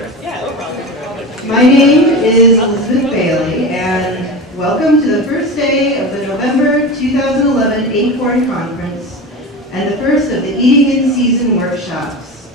My name is Elizabeth Bailey, and welcome to the first day of the November 2011 Acorn Conference and the first of the Eating in Season workshops.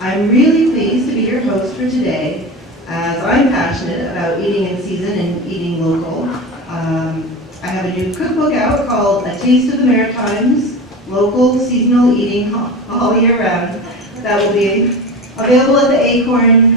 I'm really pleased to be your host for today, as I'm passionate about eating in season and eating local. I have a new cookbook out called A Taste of the Maritimes, Local Seasonal Eating All Year Round, that will be available at the Acorn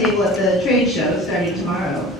table at the trade show starting tomorrow.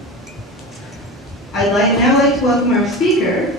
I'd now like to welcome our speaker.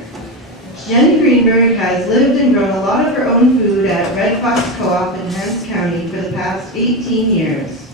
Jen Greenberg has lived and grown a lot of her own food at Red Fox Co-op in Hants County for the past 18 years.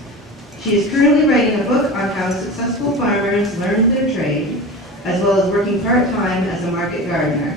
She is currently writing a book on how successful farmers learned their trade, as well as working part-time as a market gardener.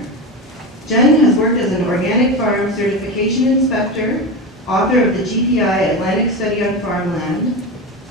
Jen has worked as an organic farm certification inspector, author of the GPI Atlantic Study on Farmland,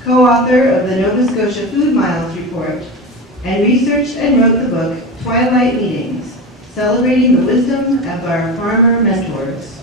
co-author of the Nova Scotia Food Miles Report, and researched and wrote the book Twilight Meetings, Celebrating the Wisdom of Our Farmer Mentors.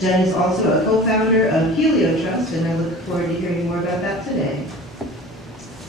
Jen is also a co-founder of Helio Trust, and I look forward to hearing more about that today.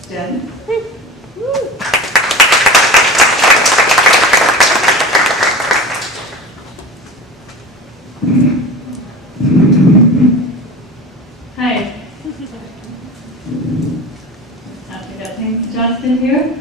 Jen? Hi. Have to get things adjusted here.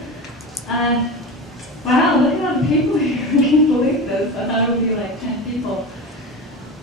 Wow, look at all the people here. I can't believe this. I thought it would be like 10 people.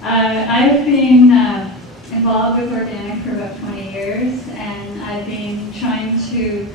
I've been involved with organic for about 20 years, and I've been trying to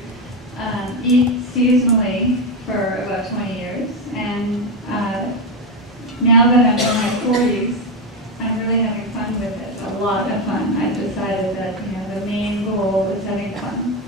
eat seasonally for about 20 years. And now that I'm in my 40s, I'm really having fun with it, a lot of fun. I've decided that the main goal is having fun.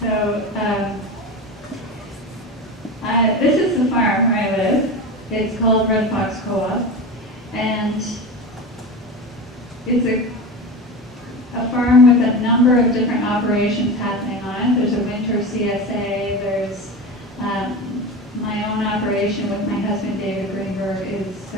So this is the farm where I live. It's called Red Fox Co-op, and it's a farm with a number of different operations happening on it. There's a winter CSA, there's my own operation with my husband David Greenberg is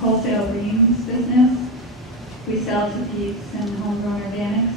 wholesale greens business. We sell to Pete's and homegrown organics.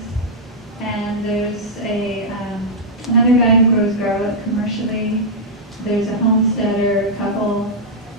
And there's another guy who grows garlic commercially. There's a homesteader couple,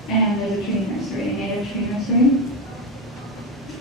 and there's a tree nursery, a native tree nursery.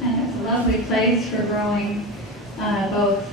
And it's a lovely place for growing both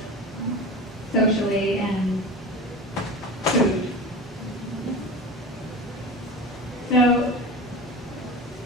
socially and food. So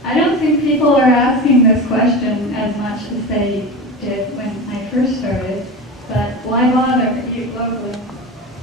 I don't think people are asking this question as much as they did when I first started, but why bother eat locally?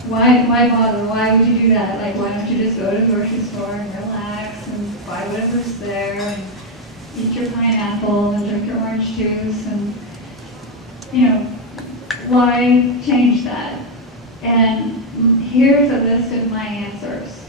Why bother? Why would you do that? Like, why don't you just go to the grocery store and relax and buy whatever's there and eat your pineapple and drink your orange juice and, why change that? And here's a list of my answers.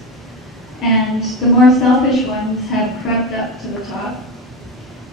And the more selfish ones have crept up to the top.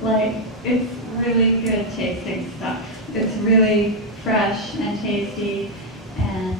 Like, it's really good tasting stuff. It's really fresh and tasty, and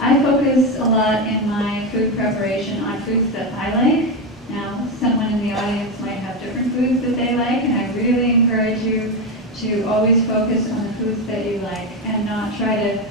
I focus a lot in my food preparation on foods that I like. Now, someone in the audience might have different foods that they like, and I really encourage you to always focus on the foods that you like and not try to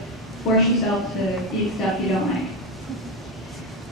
force yourself to eat stuff you don't like.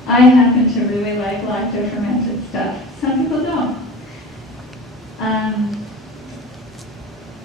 I happen to really like lacto fermented stuff. Some people don't.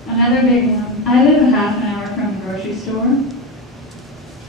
Another big one, I live a half an hour from the grocery store, and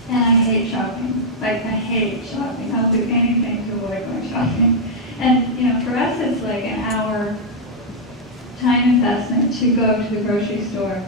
I hate shopping. Like, I hate shopping. I'll do anything to avoid going shopping. And, for us, it's like an hour time investment to go to the grocery store.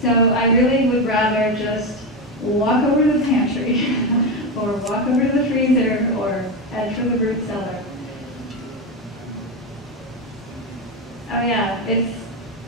So I really would rather just walk over to the pantry or walk over to the freezer or head for the root cellar. Oh yeah, it's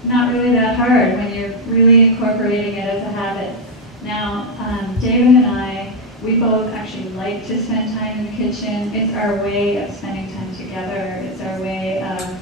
not really that hard when you're really incorporating it as a habit. Now, David and I, we both actually like to spend time in the kitchen. It's our way of spending time together. It's our way of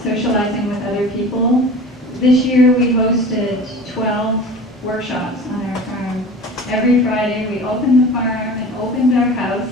socializing with other people. This year we hosted 12 workshops on our farm. Every Friday we opened the farm and opened our house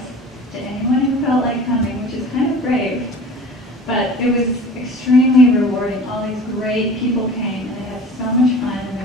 to anyone who felt like coming, which is kind of brave. But it was extremely rewarding. All these great people came, and they had so much fun.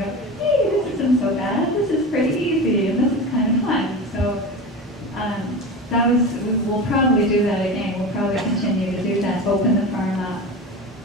we'll probably do that again. We'll probably continue to do that, open the farm up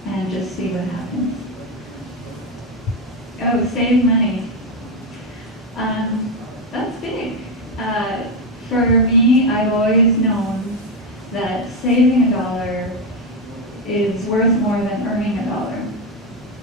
and just see what happens. Oh, save money. That's big. For me, I've always known that saving $1 is worth more than earning $1.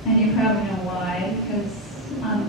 And you probably know why, because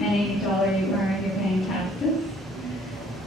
any dollar you earn, you're paying taxes,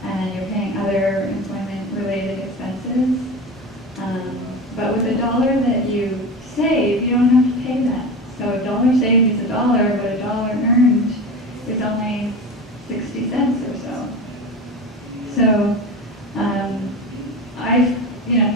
and you're paying other employment-related expenses. But with $1 that you save, you don't have to pay that. So $1 saved is $1, but $1 earned is only 60 cents or so. So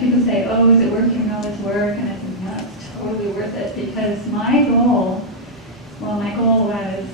people say, oh, is it worth doing all this work? And I said, no, it's totally worth it, because my goal was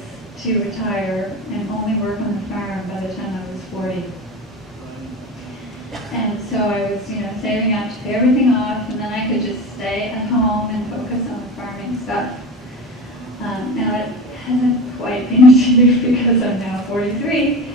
to retire and only work on the farm by the time I was 40. And so I was, saving up to pay everything off, and then I could just stay at home and focus on the farming stuff. Now it hasn't quite been achieved because I'm now 43,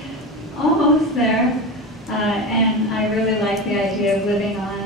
almost there, and I really like the idea of living on,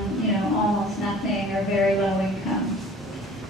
almost nothing or very low income.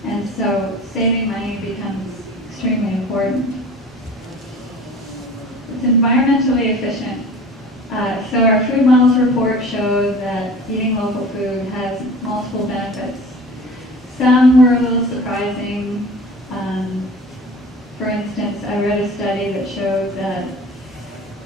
And so saving money becomes extremely important. It's environmentally efficient. So our Food Miles report shows that eating local food has multiple benefits. Some were a little surprising. For instance, I read a study that showed that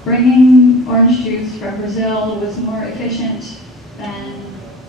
bringing orange juice from Brazil was more efficient than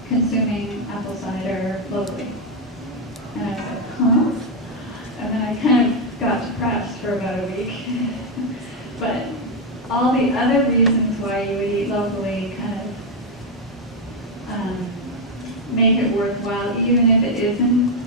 consuming apple cider locally. And I said, huh? And then I kind of got depressed for about a week. But all the other reasons why you would eat locally kind of make it worthwhile, even if it isn't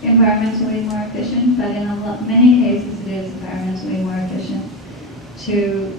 environmentally more efficient, but in many cases it is environmentally more efficient to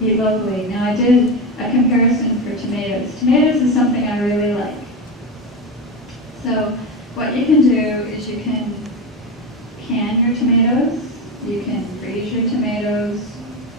eat locally. Now I did a comparison for tomatoes. Tomatoes is something I really like. So what you can do is you can can your tomatoes, you can freeze your tomatoes,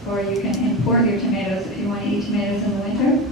or you can import your tomatoes if you want to eat tomatoes in the winter.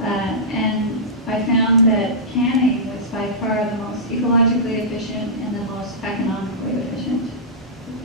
And I found that canning was by far the most ecologically efficient and the most economically efficient,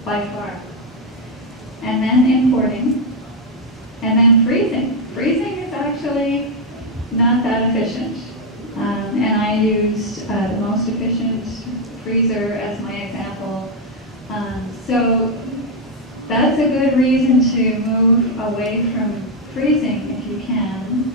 by far. And then importing, and then freezing. Freezing is actually not that efficient. And I used the most efficient freezer as my example. So that's a good reason to move away from freezing if you can,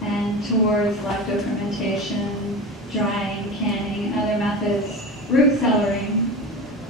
and towards lacto fermentation, drying, canning, and other methods. Root cellaring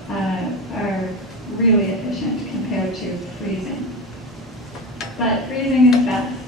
are really efficient compared to freezing. But freezing is best,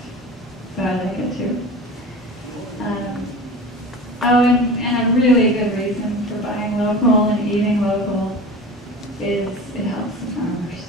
so I like it too. And a really good reason for buying local and eating local is it helps the farmers.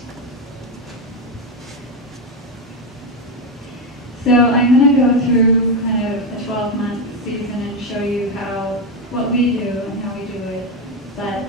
So I'm going to go through kind of a 12-month season and show you what we do and how we do it, but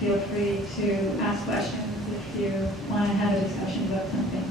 feel free to ask questions if you want to have a discussion about something.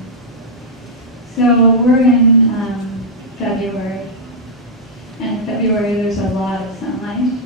So we're in February, and in February there's a lot of sunlight,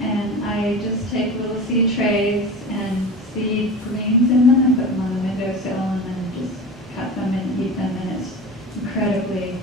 and I just take little seed trays and seed greens in them and put them on the windowsill and then just cut them and eat them, and it's incredibly,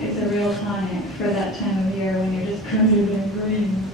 it's a real tonic for that time of year when you're just covered in greens,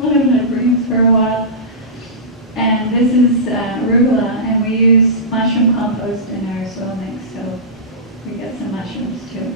I haven't had greens for a while. And this is arugula, and we use mushroom compost in our soil mix, so we get some mushrooms too.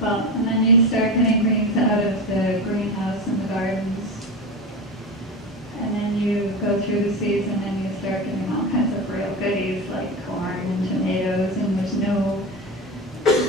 Well, and then you start getting greens out of the greenhouse and the gardens. And then you go through the season and you start getting all kinds of real goodies like corn and tomatoes, and there's no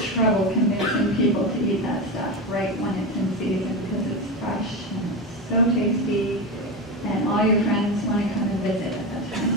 trouble convincing people to eat that stuff right when it's in season because it's fresh and it's so tasty, and all your friends want to come and visit at that time.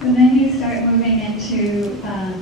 And then you start moving into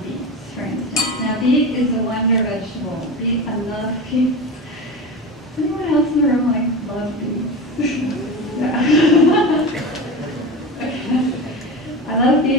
beets, for instance. Now, beet is a wonder vegetable. Beet, I love beets. Does anyone else in the room love beets? Yeah.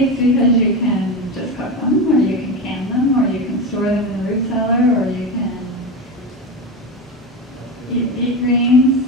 beets because you can just cook them, or you can can them, or you can store them in the root cellar, or you can eat beet greens.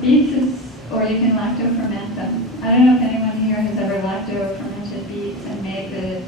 Beets is, or you can lacto ferment them. I don't know if anyone here has ever lacto fermented beets and made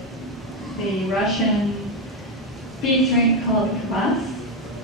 the Russian beet drink called kvass.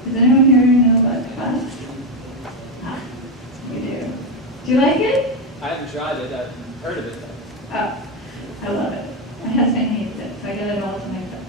Does anyone here know about kvass? Ah, you do. Do you like it? I haven't tried it. I've heard of it, though. Oh, I love it. My husband hates it, so I get it all to myself.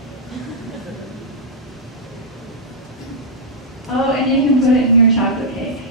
Oh, and you can put it in your chocolate cake.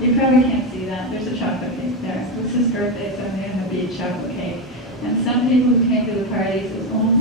You probably can't see that. There's a chocolate cake there. It's his birthday, so I made him a beet chocolate cake. And some people who came to the party said, oh,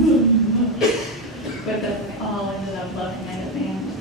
but they all ended up loving it at the end.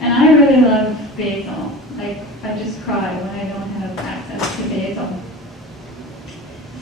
And I really love basil. Like, I just cry when I don't have access to basil.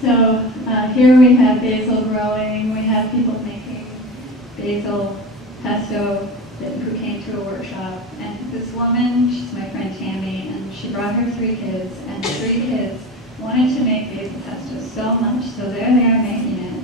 So here we have basil growing. We have people making basil pesto who came to a workshop. And this woman, she's my friend Tammy, and she brought her 3 kids, and the 3 kids wanted to make basil pesto so much, so there they are making it.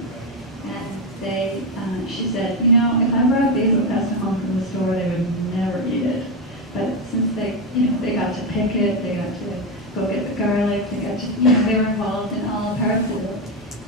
And she said, you know, if I brought basil pesto home from the store, they would never eat it. But since they got to pick it, they got to go get the garlic, they got to, they were involved in all parts of it.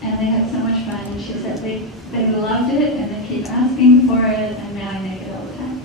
And they had so much fun, and she said they loved it, and they keep asking for it, and now I make it all the time.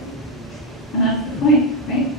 And that's the point, right?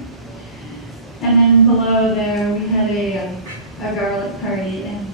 And then below there, we had a garlic party, and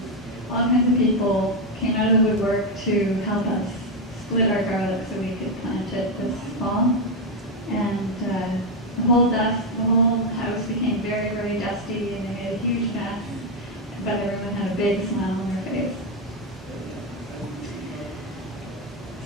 all kinds of people came out of the woodwork to help us split our garlic so we could plant it this fall. And the whole house became very, very dusty, and they made a huge mess, but everyone had a big smile on their face.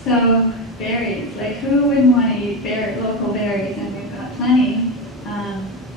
So berries, like who wouldn't want to eat local berries? And we've got plenty.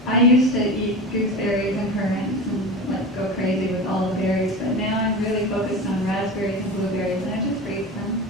I used to eat gooseberries and currants and go crazy with all the berries, but now I'm really focused on raspberries and blueberries, and I just freeze them.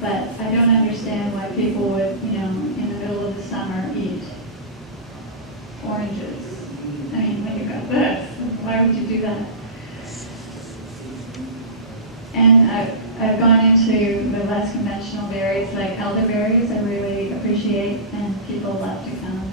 But I don't understand why people would, in the middle of the summer eat oranges. I mean, when you've got this, why would you do that? And I've gone into the less conventional berries, like elderberries, I really appreciate, and people love to come and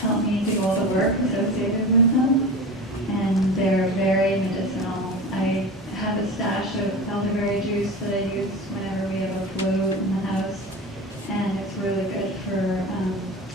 help me do all the work associated with them. And they're very medicinal. I have a stash of elderberry juice that I use whenever we have a flu in the house, and it's really good for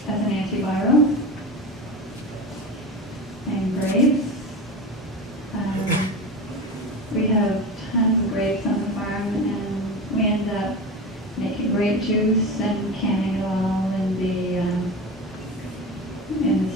as an antiviral. And grapes. We have tons of grapes on the farm, and we end up making grape juice and canning it all in the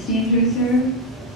steam juicer,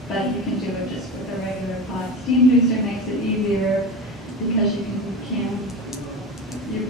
but you can do it just with a regular pot. Steam juicer makes it easier because you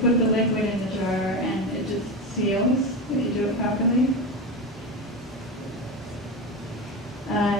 put the liquid in the jar and it just seals if you do it properly.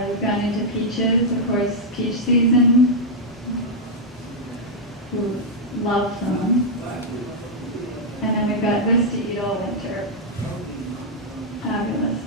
We've gone into peaches, of course, peach season. Who love them. And then we've got this to eat all winter. Fabulous.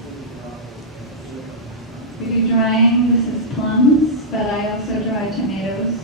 We do drying. This is plums, but I also dry tomatoes.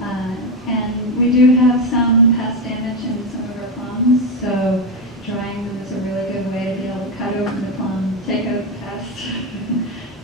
And we do have some pest damage in some of our plums, so drying them is a really good way to be able to cut open the plum, take out the pest,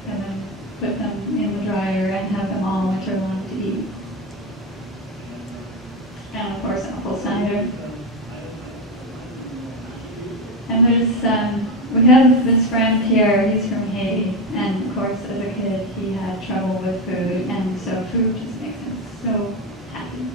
and then put them in the dryer and have them all winter long to eat. And of course, apple cider. And there's, we have this friend here, he's from Haiti, and of course, as a kid, he had trouble with food, and so food just makes him so happy.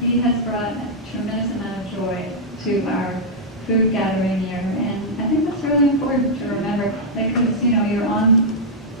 He has brought a tremendous amount of joy to our food gathering year, and I think that's really important to remember, because you're on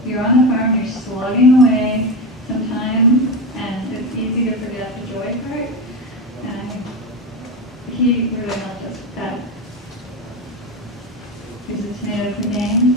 the farm, you're slogging away sometimes, and it's easy to forget the joy part. And he really loved us with that. Here's a tomato grenade.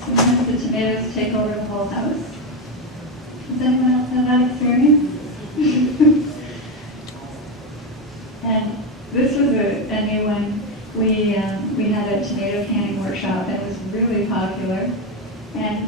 Sometimes the tomatoes take over the whole house. Does anyone else have that experience? And this was a new one. We had a tomato canning workshop, and it was really popular. And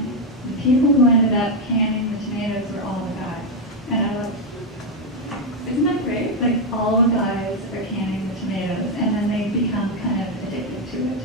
the people who ended up canning the tomatoes were all the guy. And I love, isn't that great? Like all the guys are canning the tomatoes and then they become kind of addicted to it.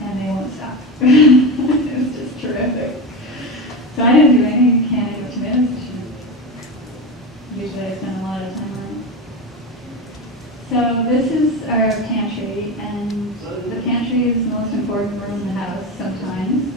And they won't stop. It's just terrific. So I didn't do any canning of tomatoes this year. Usually I spend a lot of time on it. So this is our pantry, and the pantry is the most important room in the house sometimes.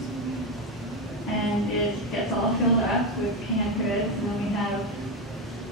And it gets all filled up with canned goods, and then we have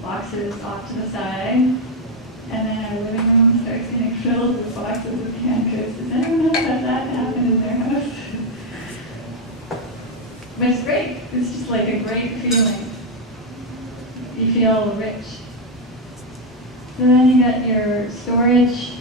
boxes off to the side. And then our living room starts getting filled with boxes of canned goods. Does anyone else have that happen in their house? But it's great. It's just like a great feeling. You feel rich. So then you got your storage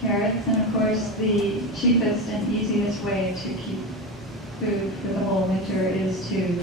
carrots, and of course the cheapest and easiest way to keep food for the whole winter is to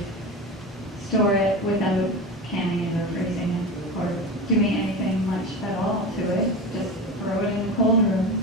store it without canning it or freezing it or doing anything much at all to it. Just throw it in the cold room.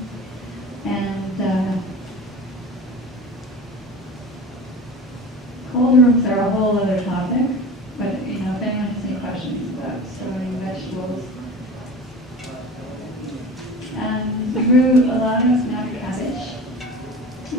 And cold rooms are a whole other topic, but if anyone has any questions about storing vegetables. We grew a lot of snap cabbage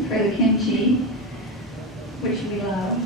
for the kimchi, which we love.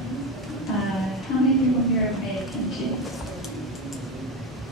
How many people here have made kimchi?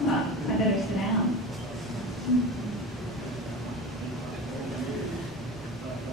Well, I better sit down.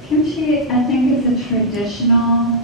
Kimchi, I think, is a traditional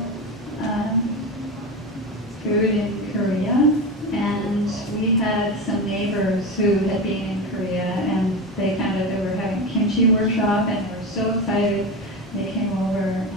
food in Korea, and we had some neighbors who had been in Korea, and they were having a kimchi workshop, and they were so excited. They came over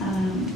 and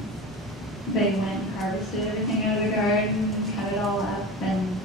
they went and harvested everything out of the garden, cut it all up, and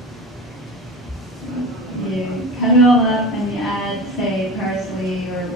you cut it all up and you add, say, parsley or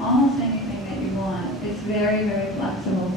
almost anything that you want. It's very, very flexible.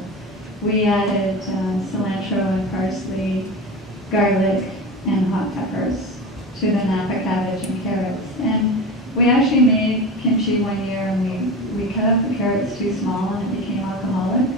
We added cilantro and parsley, garlic, and hot peppers to the napa cabbage and carrots. And we actually made kimchi one year, and we cut up the carrots too small and it became alcoholic.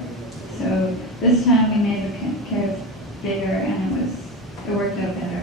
So this time we made the carrots bigger, and it worked out better.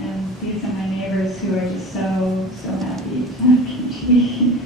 And these are my neighbors who are just so, so happy to have kimchi.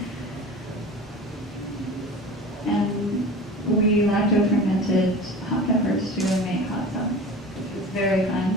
And we lacto fermented hot peppers too and made hot sauce. It was very fun.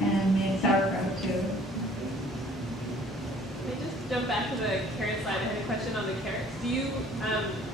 And made sauerkraut too. Jump back to the carrot side. I had a question on the carrots.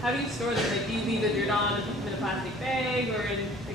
How do you store them? Like, do you leave the dirt on and put them in a plastic bag, or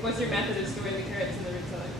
what's your method of storing the carrots in the root cellar?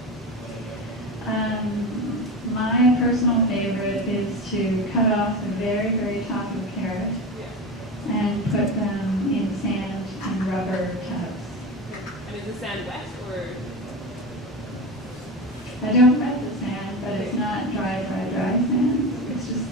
My personal favorite is to cut off the very, very top of the carrot and put them in sand and rubber tubs. And is the sand wet, or? I don't wet the sand, but it's not dry sand. It's just,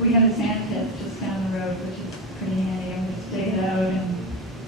we have a sand pit just down the road, which is pretty handy. I'm just dig it out and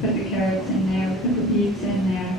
put the carrots in there, put the beets in there.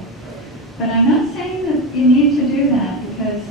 But I'm not saying that you need to do that, because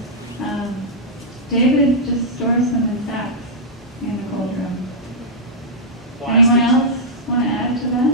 David just stores them in sacks in the cold room. Anyone else want to add to that?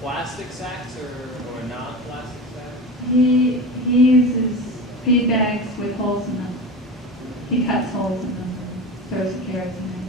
Plastic sacks or non-plastic sacks? He uses feed bags with holes in them. He cuts holes in them and throws the carrots in there.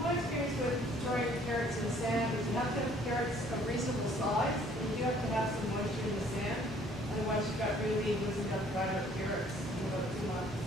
My experience with storing carrots in sand is you have to have carrots of reasonable size, and you do have to have some moisture in the sand. Otherwise, you've got really loosened up, dried out carrots in about 2 months.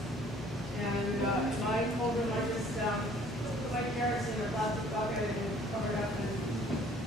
And in my cold room, I just put my carrots in a plastic bucket and cover it up, and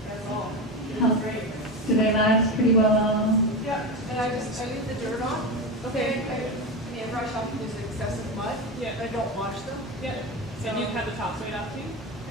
that's all. It's great. Do they last pretty well? Yeah, and I leave the dirt on. Okay. I brush off because of excessive mud. Yeah. I don't wash them. Yeah. And you cut the tops right off too?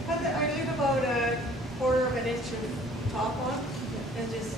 I leave about a 1/4 of an inch of top on, and just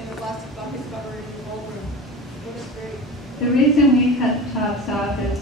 in a plastic bucket covered in the whole room. It was great. The reason we cut the tops off is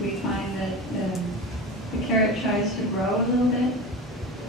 we find that the carrot tries to grow a little bit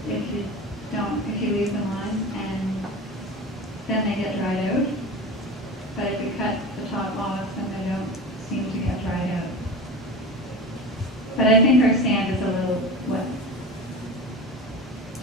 if you leave them on, and then they get dried out. But if you cut the top off, then they don't seem to get dried out. But I think our sand is a little wet.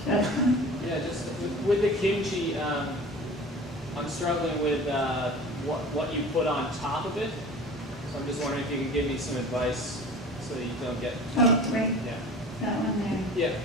Yeah, just with the kimchi, I'm struggling with what you put on top of it. So I'm just wondering if you can give me some advice so that you don't get. Oh, right. Yeah. That one there. Yeah.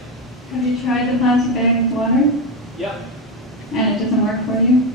Have you tried the plastic bag with water? Yep. And it doesn't work for you?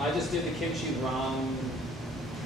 I just did the kimchi wrong.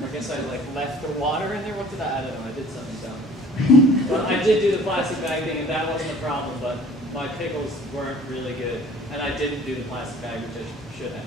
I guess I like left the water in there. What did I don't know. I did something dumb. But I did do the plastic bag thing, and that wasn't a problem. But my pickles weren't really good, and I didn't do the plastic bag, which I should have.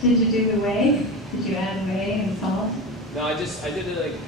Did you do the whey? Did you add whey and salt? No, I did it like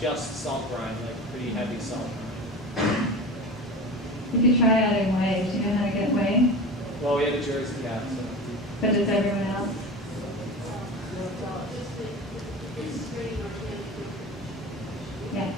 just salt brine, like pretty heavy salt brine. You could try adding whey. Do you know how to get whey? Well, we have a Jersey cat, so. But does everyone else? Yeah.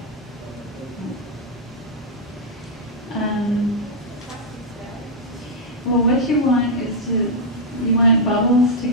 Well, what you want is you want bubbles to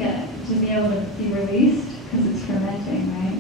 be able to be released because it's fermenting, right?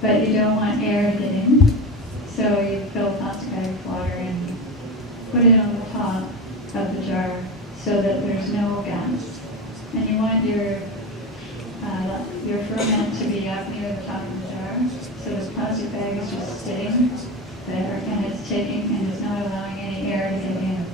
But you don't want air to get in. So you fill a plastic bag with water and put it on the top of the jar so that there's no gas. And you want your ferment to be up near the top of the jar. So the plastic bag is just sitting there and it's taking and it's not allowing any air to get in.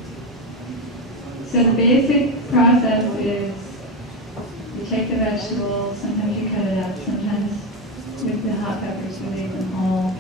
So the basic process is you take the vegetables, sometimes you cut it up, sometimes with the hot peppers we leave them whole.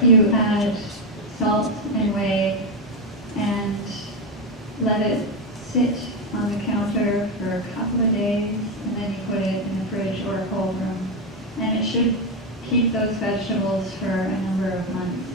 You add salt and whey and let it sit on the counter for a couple of days, and then you put it in the fridge or a cold room. And it should keep those vegetables for a number of months.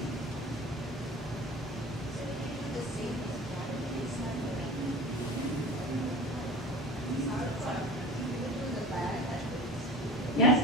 Yes?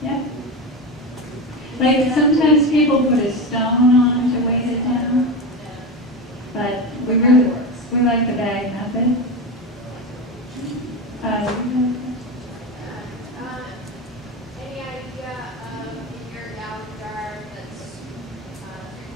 Yeah. Like sometimes people put a stone on to weight it down, but we like the bag method. Any idea of in your gallon jar that's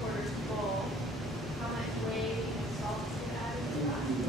3/4 full, how much whey and salt is added to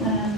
that?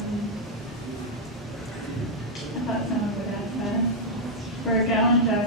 I thought someone would ask that. For a gallon jar,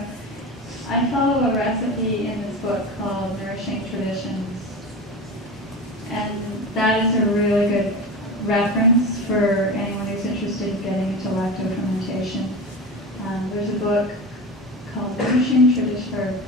I follow a recipe in this book called Nourishing Traditions. And that is a really good reference for anyone who's interested in getting into lacto fermentation. There's a book called Nourishing Traditions.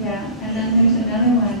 Yeah, and then there's another one,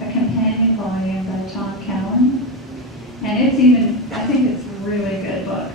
a companion volume by Tom Cowan. And it's I think it's a really good book.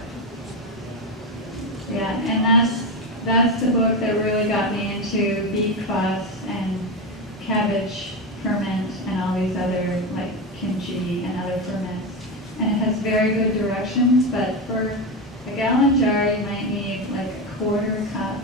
Yeah, and that's the book that really got me into beet kvass and cabbage ferment and all these other like kimchi and other ferments. And it has very good directions, but for a gallon jar you might need like a 1/4 cup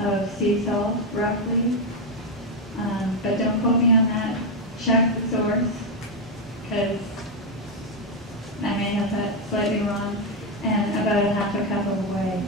of sea salt roughly. But don't quote me on that. Check the source, because I may have that slightly wrong. And about a 1/2 cup of whey.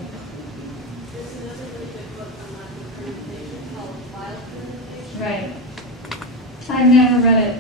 There's another really good book on lacto fermentation called Wild Fermentation. Right. I've never read it.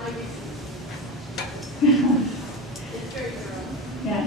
I researched it. It's very thorough. Yeah.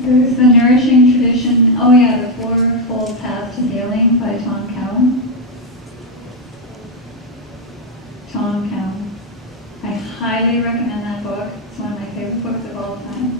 There's the Nourishing Tradition. Oh yeah, the 4-Fold Path to Healing by Tom Cowan. Tom Cowan. I highly recommend that book. It's one of my favorite books of all time.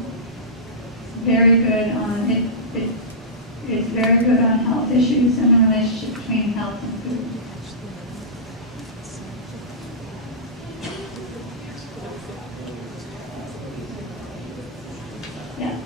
Very good on it. It's very good on health issues and the relationship between health and food. Yeah.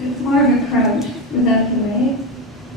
It's more of a crouch. Was that the way?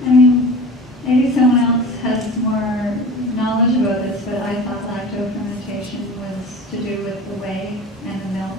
I mean, maybe someone else has more knowledge about this, but I thought lacto fermentation was to do with the whey and the milk.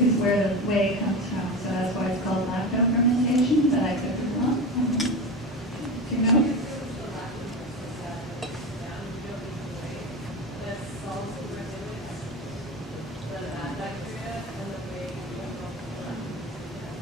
Is where the whey comes from, so that's why it's called lacto fermentation, but I could be wrong. Do you know?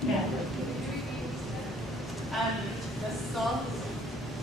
Yeah. The salt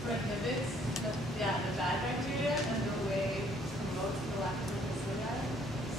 prohibits the bad bacteria and the whey promotes the lactobacilli.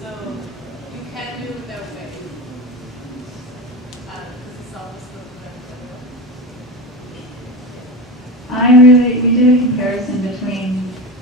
So you can do it without whey. Because the salt is still We did a comparison between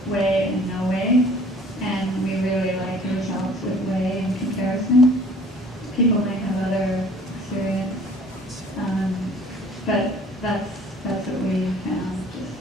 whey and no whey, and we really like the results with whey in comparison. People may have other experience, but that's what we found just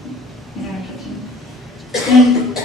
in our kitchen. And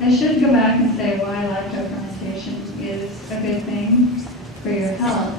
I should go back and say why lacto fermentation is a good thing for your health.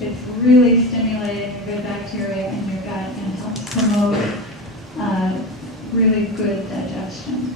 It's really stimulating the good bacteria in your gut and helps promote really good digestion.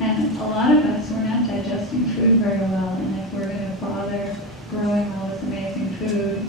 And a lot of us, we're not digesting food very well, and if we're going to bother growing all this amazing food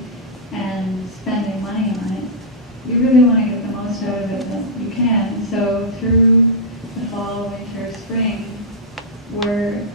and spending money on it, you really want to get the most out of it that you can. So through the fall, winter, spring, we're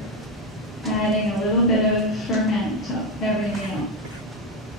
adding a little bit of ferment to every meal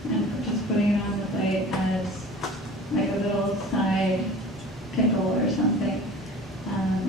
and just putting it on the plate as like a little side pickle or something.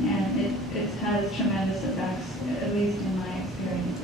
And it has tremendous effects, at least in my experience.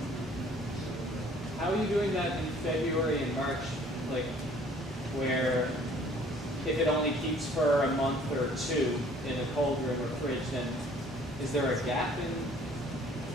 How are you doing that in February and March, like where if it only keeps for a month or two in a cold room or fridge, then is there a gap in?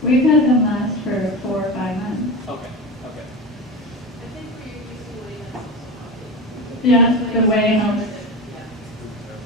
We've had them last for 4 or 5 months. Okay. I think we're using whey that's also Yeah, the whey helps.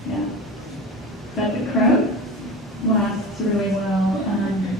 Yeah. But the kraut lasts really well.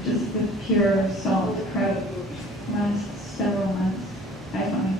Just the pure salt kraut lasts several months, I find.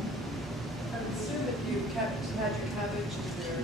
I'm assuming if you had your cabbage and your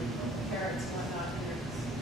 carrots and whatnot in your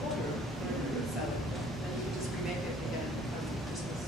older salad, then you just remake it again on Christmas.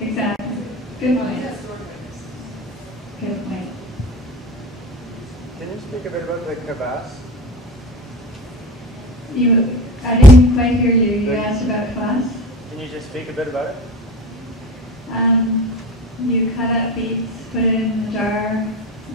Exactly. Good point. That's organized. Good point. Can you speak a bit about the kvass? I didn't quite hear you. You asked about kvass. Can you just speak a bit about it? You cut up beets, put it in the jar,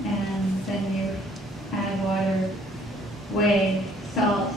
and then you add water, whey, salt,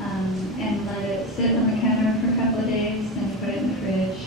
and let it sit on the counter for a couple of days, then you put it in the fridge.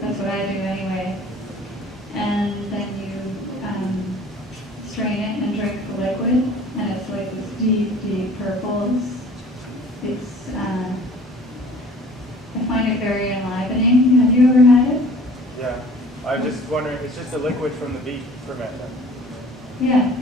That's what I do anyway. And then you strain it and drink the liquid, and it's like this deep, deep purple. It's I find it very enlivening. Have you ever had it? Yeah. I'm just wondering, it's just a liquid from the beet ferment then? Yeah.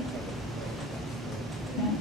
Yeah.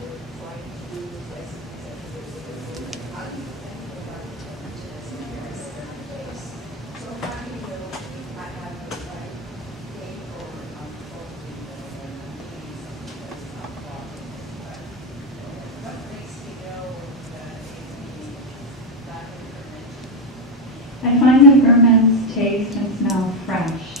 I find the ferments taste and smell fresh.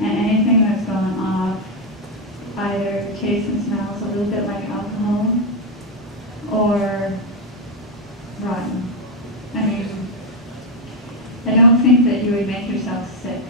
And anything that's gone off either tastes and smells a little bit like alcohol or rotten. I mean, I don't think that you would make yourself sick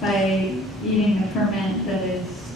by eating a ferment that is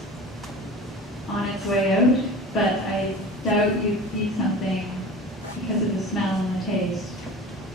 on its way out, but I doubt you'd eat something because of the smell and the taste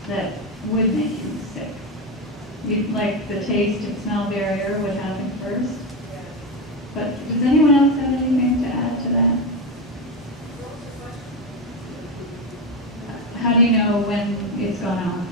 that would make you sick. You'd like the taste and smell barrier would happen first. But does anyone else have anything to add to that? How do you know when it's gone off?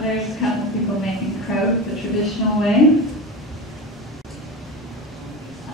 There's a couple of people making kraut the traditional way.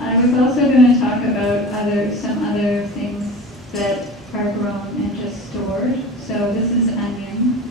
I was also going to talk about some other things that are grown and just stored. So this is onion.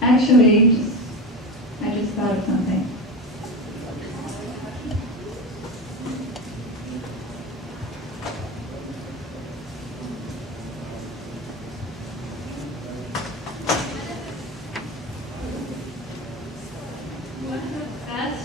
Actually, I just thought of something.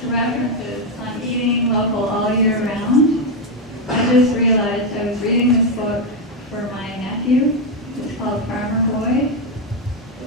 References on eating local all year round. I just realized I was reading this book for my nephew. It's called Farmer Boy.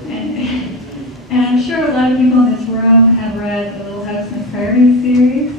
And And I'm sure a lot of people in this room have read the Little House on the Prairie series.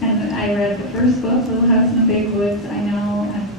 And I read the first book, Little House in the Big Woods. I know I'm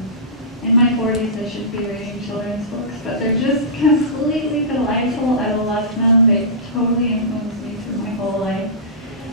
in my 40s, I should be reading children's books, but they're just completely delightful. I love them. They totally influenced me through my whole life.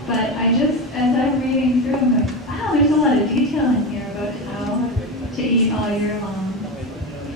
But I just, as I'm reading through, I'm like, wow, there's a lot of detail in here about how to eat all year long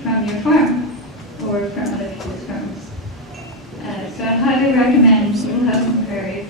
from your farm or from other people's farms. So I highly recommend Little House on the Prairie.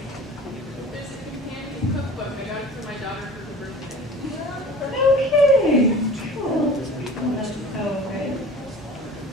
There's a companion cookbook. I got it for my daughter for her birthday. Okay, cool. Oh, that's so great.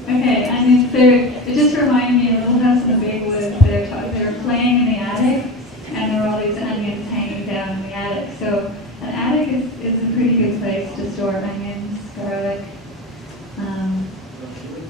Okay, and it just reminded me of Little House in the Big Woods. They were playing in the attic, and there were all these onions hanging down in the attic. So an attic is a pretty good place to store onions, garlic,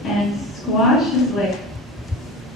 and squash is like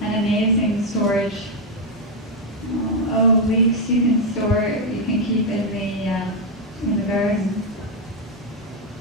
an amazing storage. Leeks you can keep in the garden.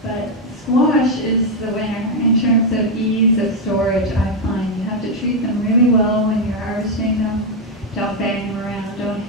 But squash is the winner in terms of ease of storage, I find. You have to treat them really well when you're harvesting them. Don't bang them around, don't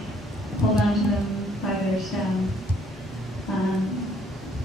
hold on to them by their stem.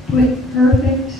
Put perfect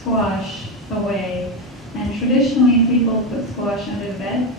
squash away. And traditionally people put squash under the bed.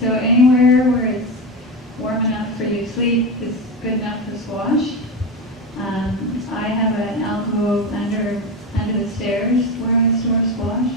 So anywhere where it's warm enough for you to sleep is good enough for squash. I have an alcove under the stairs where I store squash.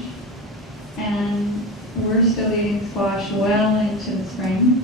And we're still eating squash well into the spring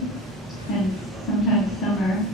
and sometimes summer.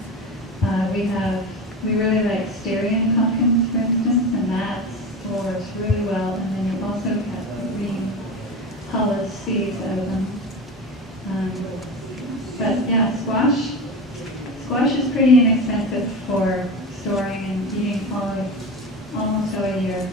We really like Styrian pumpkins, for instance, and that stores really well. And then you also have green hulled seeds out of them. But yeah, squash is pretty inexpensive for storing and eating almost all year.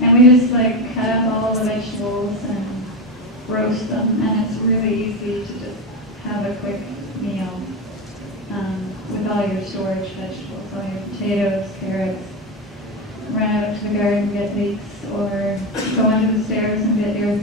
And we just like cut up all the vegetables and roast them, and it's really easy to just have a quick meal with all your storage vegetables, all your potatoes, carrots. Run out to the garden, get leeks, or go under the stairs and get your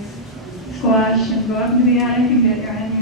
squash, and go up into the attic and get your onions.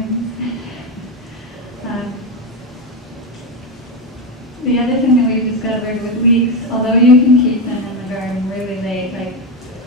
The other thing that we discovered with leeks, although you can keep them in the garden really late, like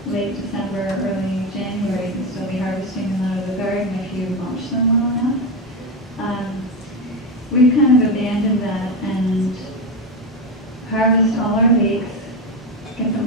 late December, early January, you can still be harvesting them out of the garden if you mulch them well enough. We've kind of abandoned that and harvest all our leeks, get the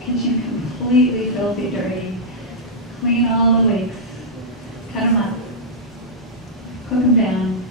kitchen completely filthy dirty, clean all the leeks, cut them up, cook them down,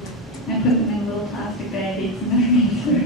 and put them in little plastic baggies in the freezer.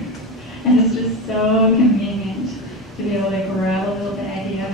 And it's just so convenient to be able to grab a little baggie of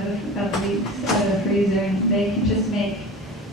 leeks out of the freezer, and they can just make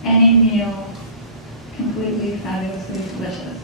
any meal completely fabulously delicious.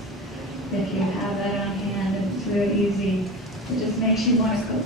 If you have that on hand, and it's really easy, it just makes you want to cook.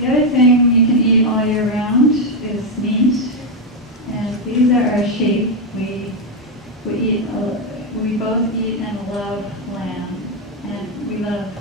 The other thing you can eat all year round is meat, and these are our sheep. We both eat and love lamb, and we love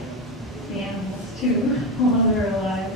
the animals too, while they're alive,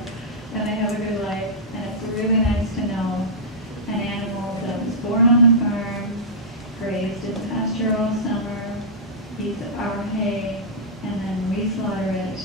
and they have a good life. And it's really nice to know an animal that was born on the farm, grazed in the pasture all summer, eats our hay, and then we slaughter it.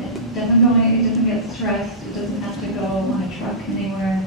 It doesn't get stressed. It doesn't have to go on a truck anywhere.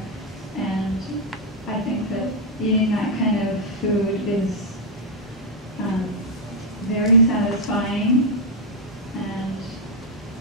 And I think that eating that kind of food is very satisfying and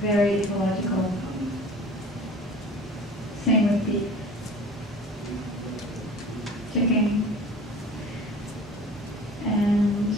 very ecological. Same with beef, chicken, and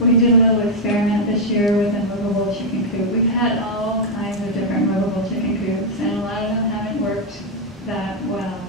we did a little experiment this year with a movable chicken coop. We've had all kinds of different movable chicken coops, and a lot of them haven't worked that well.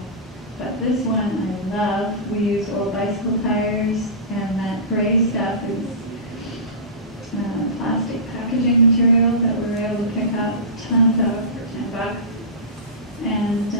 But this one I love. We used old bicycle tires, and that gray stuff is plastic packaging material that we were able to pick up tons of for $10. And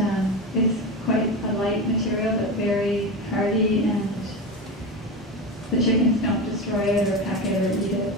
it's quite a light material, but very hardy, and the chickens don't destroy it or pack it or eat it.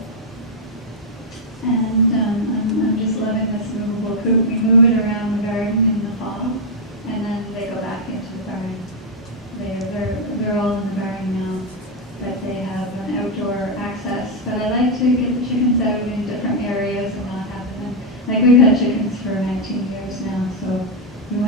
And I'm just loving this movable coop. We move it around the garden in the fall, and then they go back into the garden. They're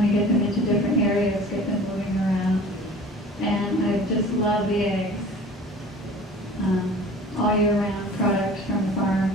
to get them into different areas, get them moving around. And I just love the eggs. All year round product from the farm.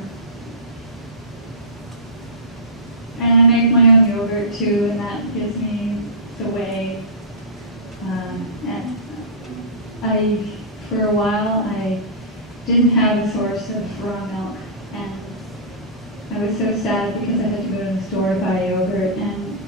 And I make my own yogurt too, and that gives me the whey. And for a while, I didn't have a source of raw milk, and I was so sad because I had to go to the store to buy yogurt. And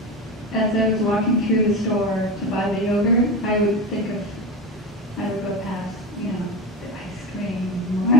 as I was walking through the store to buy the yogurt, I would go past, the ice cream or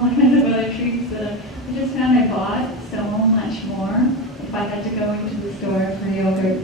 all kinds of other treats that I just found I bought so much more if I had to go into the store for yogurt.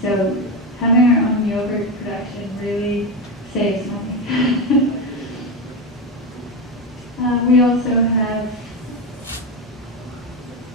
So having our own yogurt production really saves money. We also have,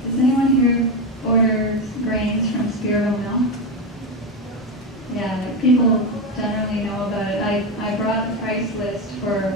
does anyone here order grains from Spearville Mill? Yeah, like people generally know about it. I brought the price list for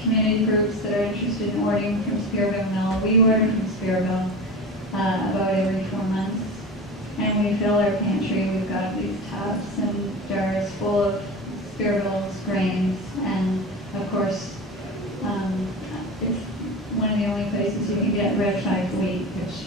community groups that are interested in ordering from Spearville Mill. We order from Spearville about every 4 months, and we fill our pantry. We've got these tubs and jars full of Spearville's grains, and of course, it's one of the only places you can get red 5 wheat, which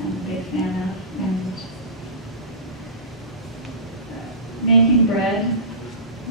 I'm a big fan of. And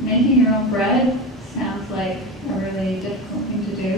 making your own bread sounds like a really difficult thing to do.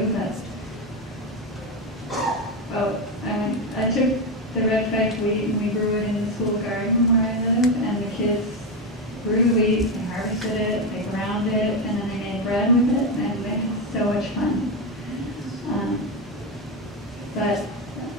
I took the red 5 wheat and we grew it in the school garden where I live, and the kids grew wheat, they harvested it, they ground it, and then they made bread with it, and they had so much fun. But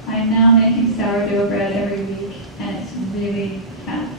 I'm now making sourdough bread every week, and it's really fast.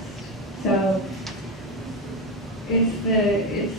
So it's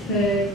the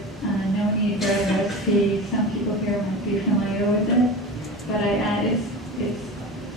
no-knead bread recipe. Some people here might be familiar with it, but I add it's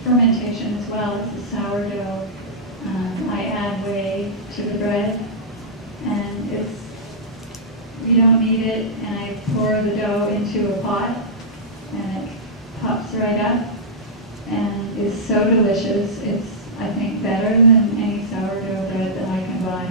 fermentation as well. It's a sourdough. I add whey to the bread, and you don't knead it, and I pour the dough into a pot, and it pops right up, and is so delicious. It's, I think, better than any sourdough bread that I can buy.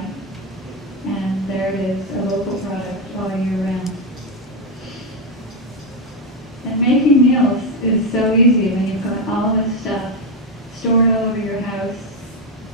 And there it is, a local product all year round. And making meals is so easy when you've got all this stuff stored all over your house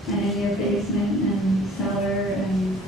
and in your basement and cellar, and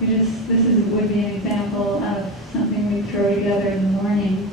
would be an example of something we throw together in the morning.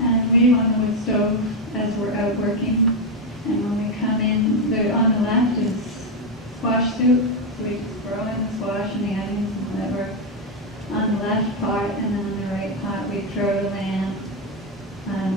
And we leave on the wood stove as we're out working. And when we come in, on the left is squash soup. So we just throw in the squash and the onions and whatever on the left pot, and then on the right pot we throw the lamb,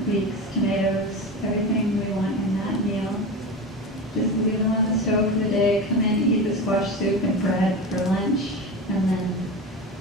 beets, tomatoes, everything we want in that meal. Just leave them on the stove for the day, come in, eat the squash soup and bread for lunch, and then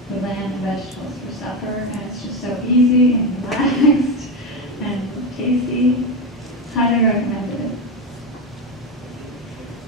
the lamb and vegetables for supper. And it's just so easy and relaxed and tasty. Highly recommended it.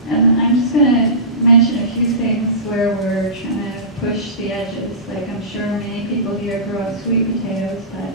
And I'm just going to mention a few things where we're trying to push the edges. Like, I'm sure many people here grow sweet potatoes, but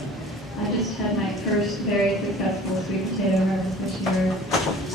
I just had my first very successful sweet potato harvest this year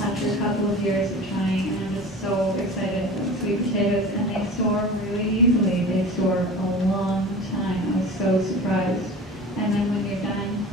after a couple of years of trying, and I'm just so excited about sweet potatoes, and they store really easily. They store a long time. I was so surprised. And then when you're done,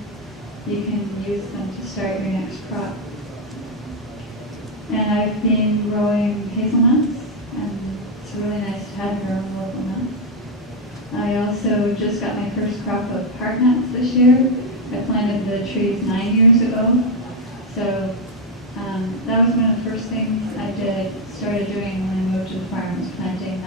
you can use them to start your next crop. And I've been growing hazelnuts, and it's really nice to have your own local nuts. I also just got my first crop of heart nuts this year. I planted the trees 9 years ago, so that was one of the first things I started doing when I moved to the farm, was planting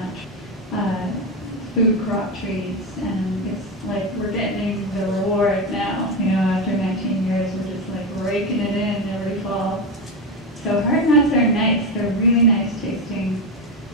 food crop trees, and it's like we're getting the reward now. After 19 years, we're just like raking it in every fall. So heart nuts are nice. They're really nice tasting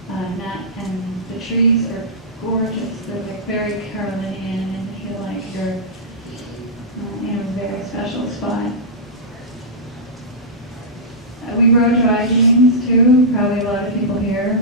nut, and the trees are gorgeous. They're like very Carolinian, and you feel like you're in a very special spot. We grow dry beans too. Probably a lot of people here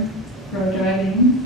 grow dry beans.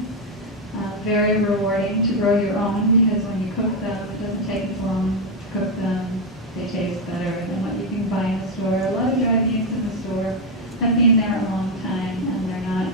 Very rewarding to grow your own, because when you cook them, it doesn't take as long to cook them. They taste better than what you can buy in the store. A lot of dry beans in the store have been there a long time, and they're not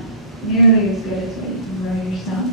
nearly as good as what you can grow yourself.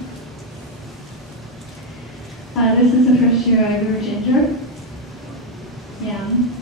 This is the first year I grew ginger. Yum.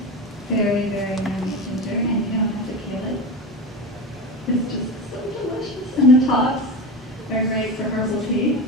Very, very yummy ginger, and you don't have to peel it. It's just so delicious. And the tops are great for herbal tea.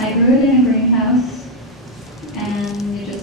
I grew it in a greenhouse, and it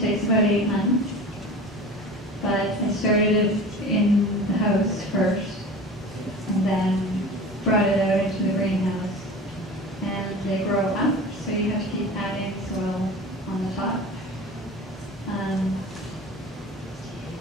takes about 8 months. But I started it in the house first, and then brought it out into the greenhouse. And they grow up, so you have to keep adding soil on the top. And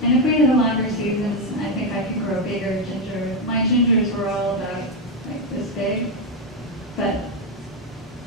if we had a longer season, I think I could grow bigger ginger. My gingers were all about like this big, but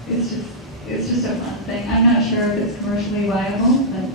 it's just a fun thing. I'm not sure if it's commercially viable, but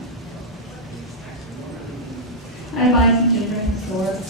I buy some ginger in the store.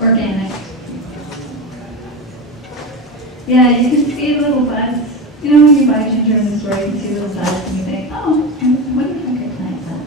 Organic. Yeah, you can see little buds. You know, when you buy ginger in the store, you can see little buds and you think, oh, I wonder if I could plant that.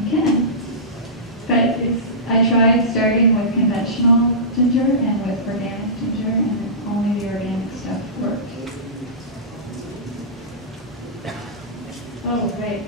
You can. But I tried starting with conventional ginger and with organic ginger, and only the organic stuff worked. Oh, right.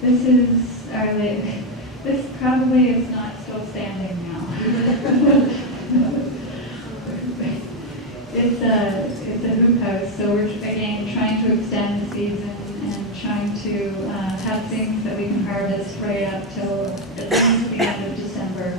This is our lake. This probably is not still standing now. It's a hoop house, so we're again trying to extend the season and trying to have things that we can harvest right up till at least the end of December,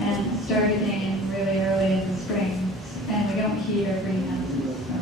and start again really early in the spring. And we don't heat our greenhouses, so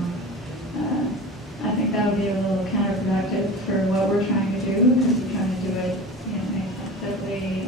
I think that would be a little counterproductive for what we're trying to do, because we're trying to do it, you know, inexpensively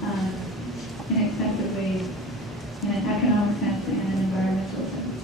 and inexpensively in an economic sense and an environmental sense.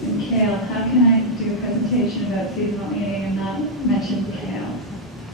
And kale, how can I do a presentation about seasonal eating and not mention kale?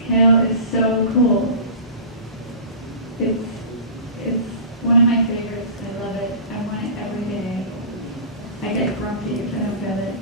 Kale is so cool. It's one of my favorites. I love it. I want it every day. I get grumpy if I don't get it.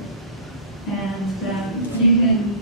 And you can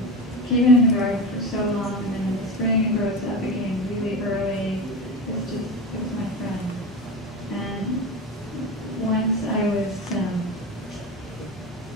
keep it in the garden for so long, and then in the spring it grows up again really early. It's my friend. And once I was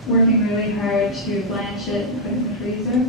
working really hard to blanch it and put it in the freezer,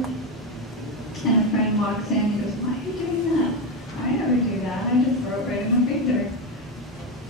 and a friend walks in and goes, why are you doing that? I never do that. I just throw it right in the freezer.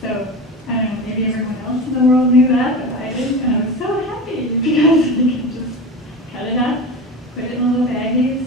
So, I don't know, maybe everyone else in the world knew that, but I didn't, and I was so happy because you can just cut it up, put it in little baggies,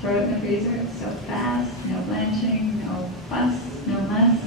throw it in the freezer. It's so fast, no blanching, no fuss, no muss.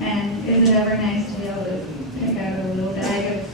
And is it ever nice to be able to pick out a little bag of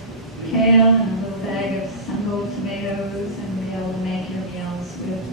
kale and a little bag of sun-gold tomatoes and be able to make your meals with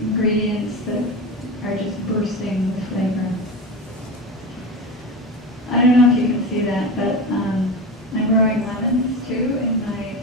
ingredients that are just bursting with flavor. I don't know if you can see that, but I'm growing lemons too in my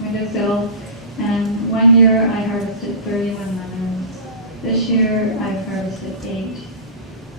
windowsill. And one year I harvested 31 lemons. This year I've harvested 8.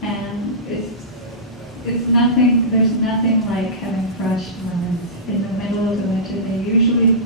And it's nothing, there's nothing like having fresh lemons in the middle of the winter. They usually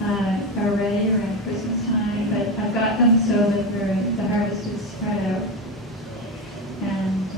are ready around Christmas time, but I've got them so that the harvest is spread out. And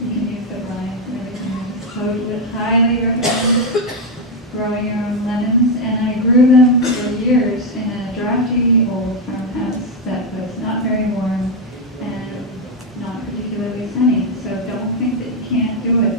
you can use the brine and everything. I just would highly recommend growing your own lemons. And I grew them for years in a drafty old farmhouse that was not very warm and not particularly sunny. So don't think that you can't do it.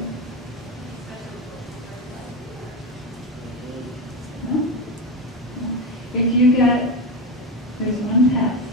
Well, if you get, there's one pest.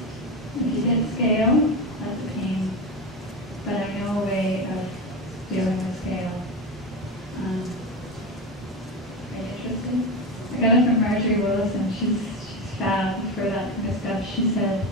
If you get scale, that's a pain. But I know a way of dealing with scale. Are you interested? I got it from Marjorie Willison. She's fab for that kind of stuff. She said,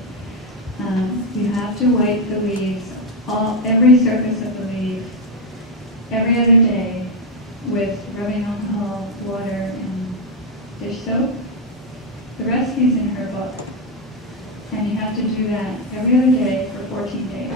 you have to wipe the leaves, every surface of the leaf, every other day with rubbing alcohol, water, and dish soap. The recipe's in her book. And you have to do that every other day for 14 days.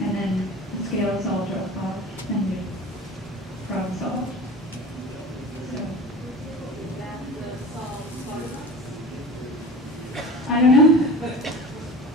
And then the scales all drop off and you problem solved. So. Is that the salt sauce? I don't know.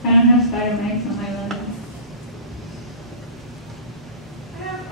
I don't have spider mites on my lemons. I have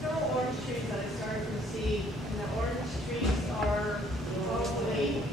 several orange trees that I started from seed, and the orange trees are probably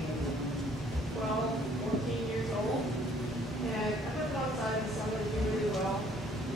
12, 14 years old. And I put them outside in the summer, they do really well.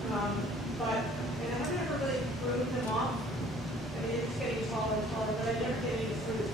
And I haven't ever really pruned them off. I mean, it's getting taller and taller, but I never get any fruit.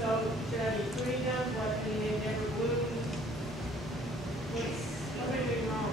So, should I be pruning them? I mean, they never bloomed. What am I doing wrong?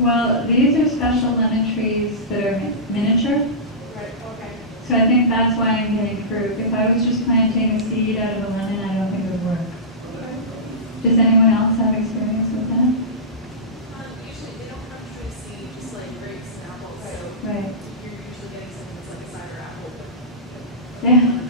Well, these are special lemon trees that are miniature. Right, okay. So I think that's why I'm getting fruit. If I was just planting a seed out of a lemon, I don't think it would work. Does anyone else have experience with that? Usually they don't have true seed, just like grapes and apples. So Right. you're usually getting something that's like a cider apple. Yeah.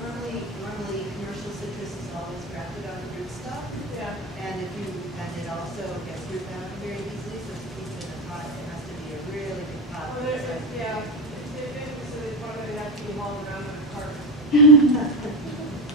Normally commercial citrus is always grafted on rootstock. Yeah. And it also gets root bound very easily, so to keep it in a pot, it has to be a really big pot. Well, yeah, so they probably have to be hauled around in a cart.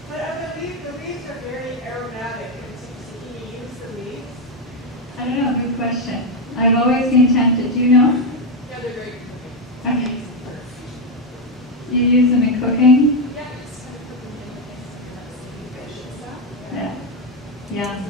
But the leaves are very aromatic. Can you use the leaves? I don't know, good question. I've always been tempted. Do you know? Yeah, they're great. Okay. You use them in cooking? Yeah, just kind of put them in like fish and stuff. Yeah. Yeah.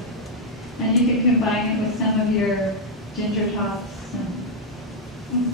And you could combine it with some of your ginger tops. And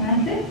that's it.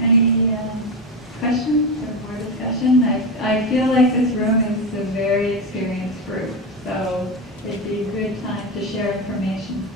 Any questions or more discussion? I feel like this room is a very experienced group, so it'd be a good time to share information.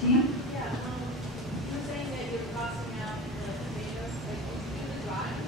Jean? Yeah, you were saying that you're crossing out the tomatoes, like do the drying?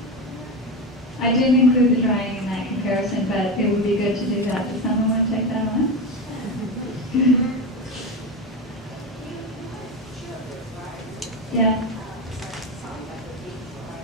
I didn't include the drying in that comparison, but it would be good to do that. Does someone want to take that on? Yeah.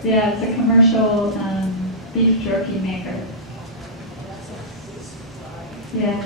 Yeah, it's a commercial beef jerky maker. Yeah.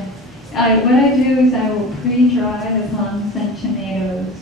What I do is I will pre-dry the plums and tomatoes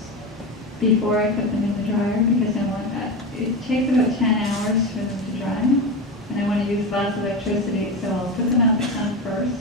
before I put them in the dryer because I want it takes about 10 hours for them to dry, and I want to use less electricity, so I'll put them out in the sun first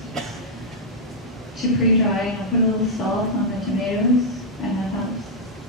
to pre-dry, and I'll put a little salt on the tomatoes, and that helps.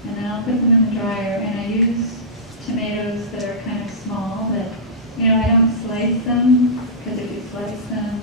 And then I'll put them in the dryer, and I use tomatoes that are kind of small, that, I don't slice them, because if you slice them,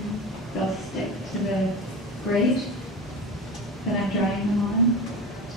they'll stick to the grate that I'm drying them on.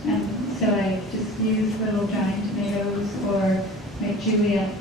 And so I just use little drying tomatoes or like Juliette's.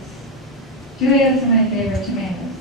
Juliette's are my favorite tomatoes.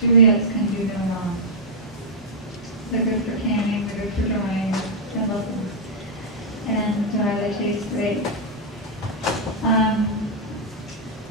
Juliette's can do no wrong. They're good for canning, they're good for drying. I love them. And they taste great.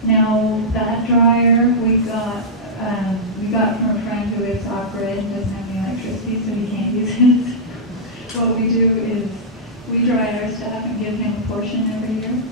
Now that dryer we got from a friend who is off-grid and doesn't have any electricity, so he can't use it. What we do is we dry our stuff and give him a portion every year,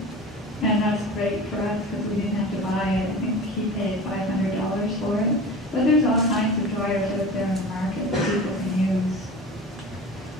and that's great for us because we didn't have to buy it. I think he paid $500 for it. But there's all kinds of dryers out there in the market that people can use.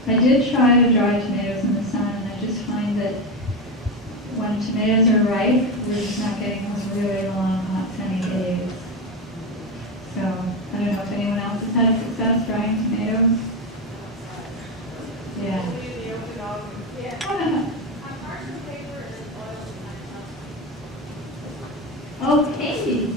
I did try to dry tomatoes in the sun, and I just find that when tomatoes are ripe, we're just not getting those really long, hot, sunny days. So, I don't know if anyone else has had success drying tomatoes. Yeah. Okay.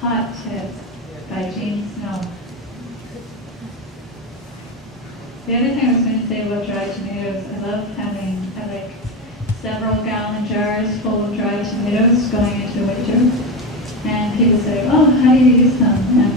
Hot Tip by Jean Snow. The other thing I was going to say about dried tomatoes, I like several gallon jars full of dried tomatoes going into the winter. And people say, oh, how do you use them? And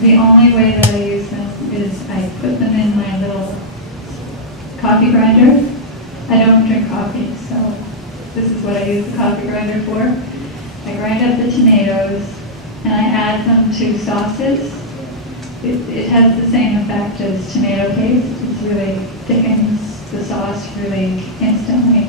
the only way that I use them is I put them in my little coffee grinder. I don't drink coffee, so this is what I use the coffee grinder for. I grind up the tomatoes and I add them to sauces. It has the same effect as tomato paste. It really thickens the sauce really instantly.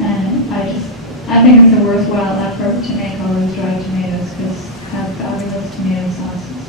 And I think it's a worthwhile effort to make all those dried tomatoes because I have fabulous tomato sauces.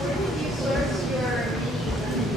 Where did you source your mini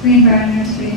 Green Bar Nursery.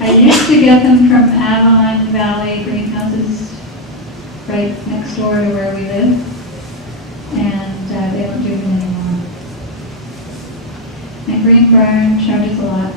I used to get them from Avon Pine Valley greenhouses right next door to where we live, and they don't do them anymore. And Green Barn charges a lot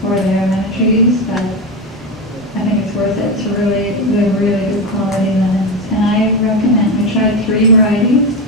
for their lemon trees, but I think it's worth it. It's really good quality lemons. And I recommend, I tried 3 varieties,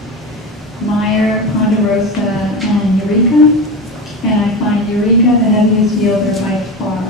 Meyer, Ponderosa, and Eureka. And I find Eureka the heaviest yielder by far.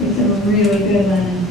It's a really good lemon.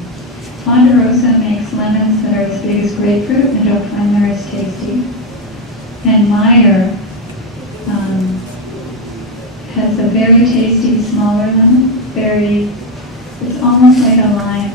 Ponderosa makes lemons that are as big as grapefruit, and I don't find they're as tasty. And Meyer has a very tasty, smaller lemon. It's almost like a lime.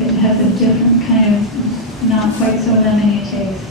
It has a different kind of, not quite so lemony taste.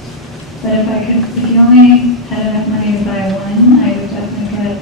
But if you only had enough money to buy one, I would definitely get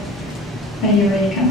a Eureka.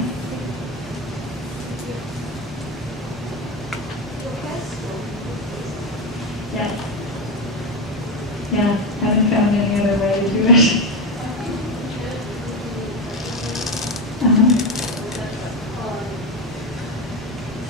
Yeah, haven't found any other way to do it.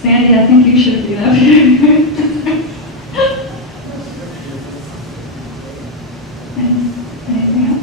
Sandy, I think you should be up here. Anything else?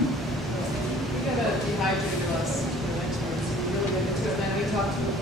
We got a dehydrator us to the next one, so we really get into it. And we talked about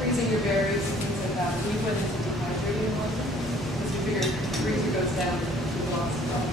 freezing your berries and things like that. We went into dehydrating one because we figured the freezer goes down and lots of stuff.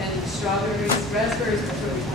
And strawberries, raspberries, are what we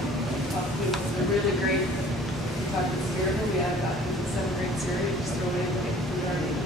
talked about. They're really great. We talked about cereal. We added that into 7-grain cereal. You just throw it in like food already.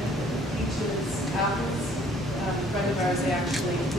Peaches, apples. A friend of ours, we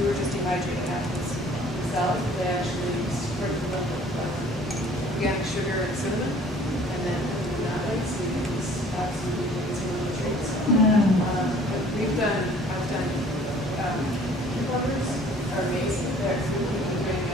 were just dehydrating apples. Salad, they actually sprinkled them with organic sugar and cinnamon, and then in that way, so you can just absolutely make it some little treats. I've done cucumbers are amazing. They're absolutely great.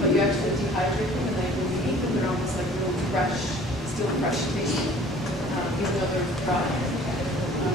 But you actually dehydrate them, and then when you eat them, they're almost like little fresh, still fresh tasting, even though they're dry.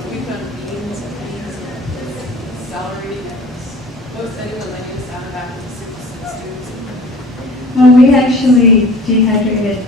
We've done beans and celery and most anyone like this out of back in the stews. Well, we actually dehydrated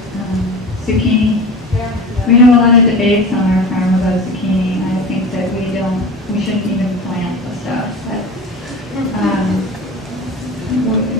zucchini. Yeah. We have a lot of debates on our farm about zucchini. I think that we shouldn't even plant the stuff. But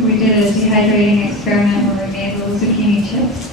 we did a dehydrating experiment where we made little zucchini chips.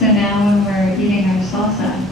So now when we're eating our salsa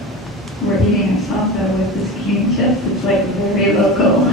with the zucchini chips. It's like very local.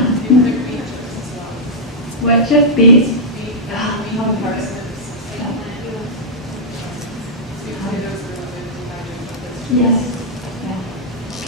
What chip? Beets? Yes. Yeah.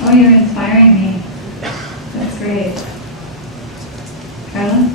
Oh, you're inspiring me. That's great. Carla?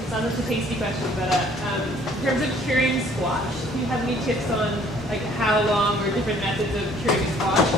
It's not just a tasty question, but in terms of curing squash, do you have any tips on like how long or different methods of curing squash?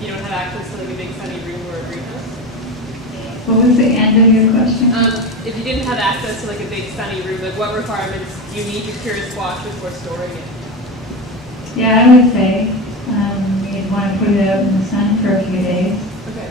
You don't have access to like a big sunny room or a greenhouse? What was the end of your question? If you didn't have access to like a big sunny room, like what requirements do you need to cure squash before storing it? Yeah, I would say you'd want to put it out in the sun for a few days. Okay.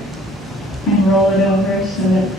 And roll it over so that...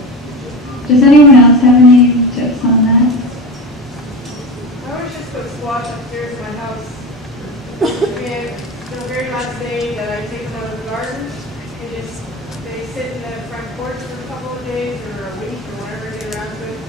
Does anyone else have any tips on that? I always just put squash upstairs in my house. And the very last day that I take them out of the garden, they sit in the front porch for a couple of days or a week or whatever they get around to it.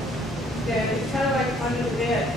Then it's kind of like under the bed.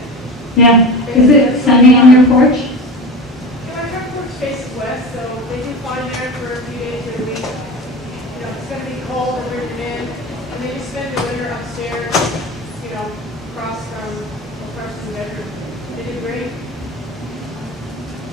Yeah. Is it sunny on your porch? Yeah, my front porch faces west, so they do fine there for a few days or a week. You know, it's going to be cold and we're in, and they just spend the winter upstairs, you know, across the bedroom. They do great.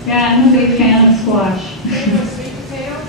Yeah, I'm a big fan of squash. Same with sweet potatoes,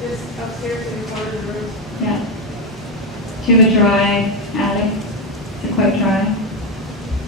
just upstairs in one of the rooms. Yeah. Do you have a dry attic? Is it quite dry?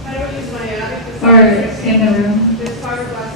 I don't use my attic. Or in the room? There's fiberglass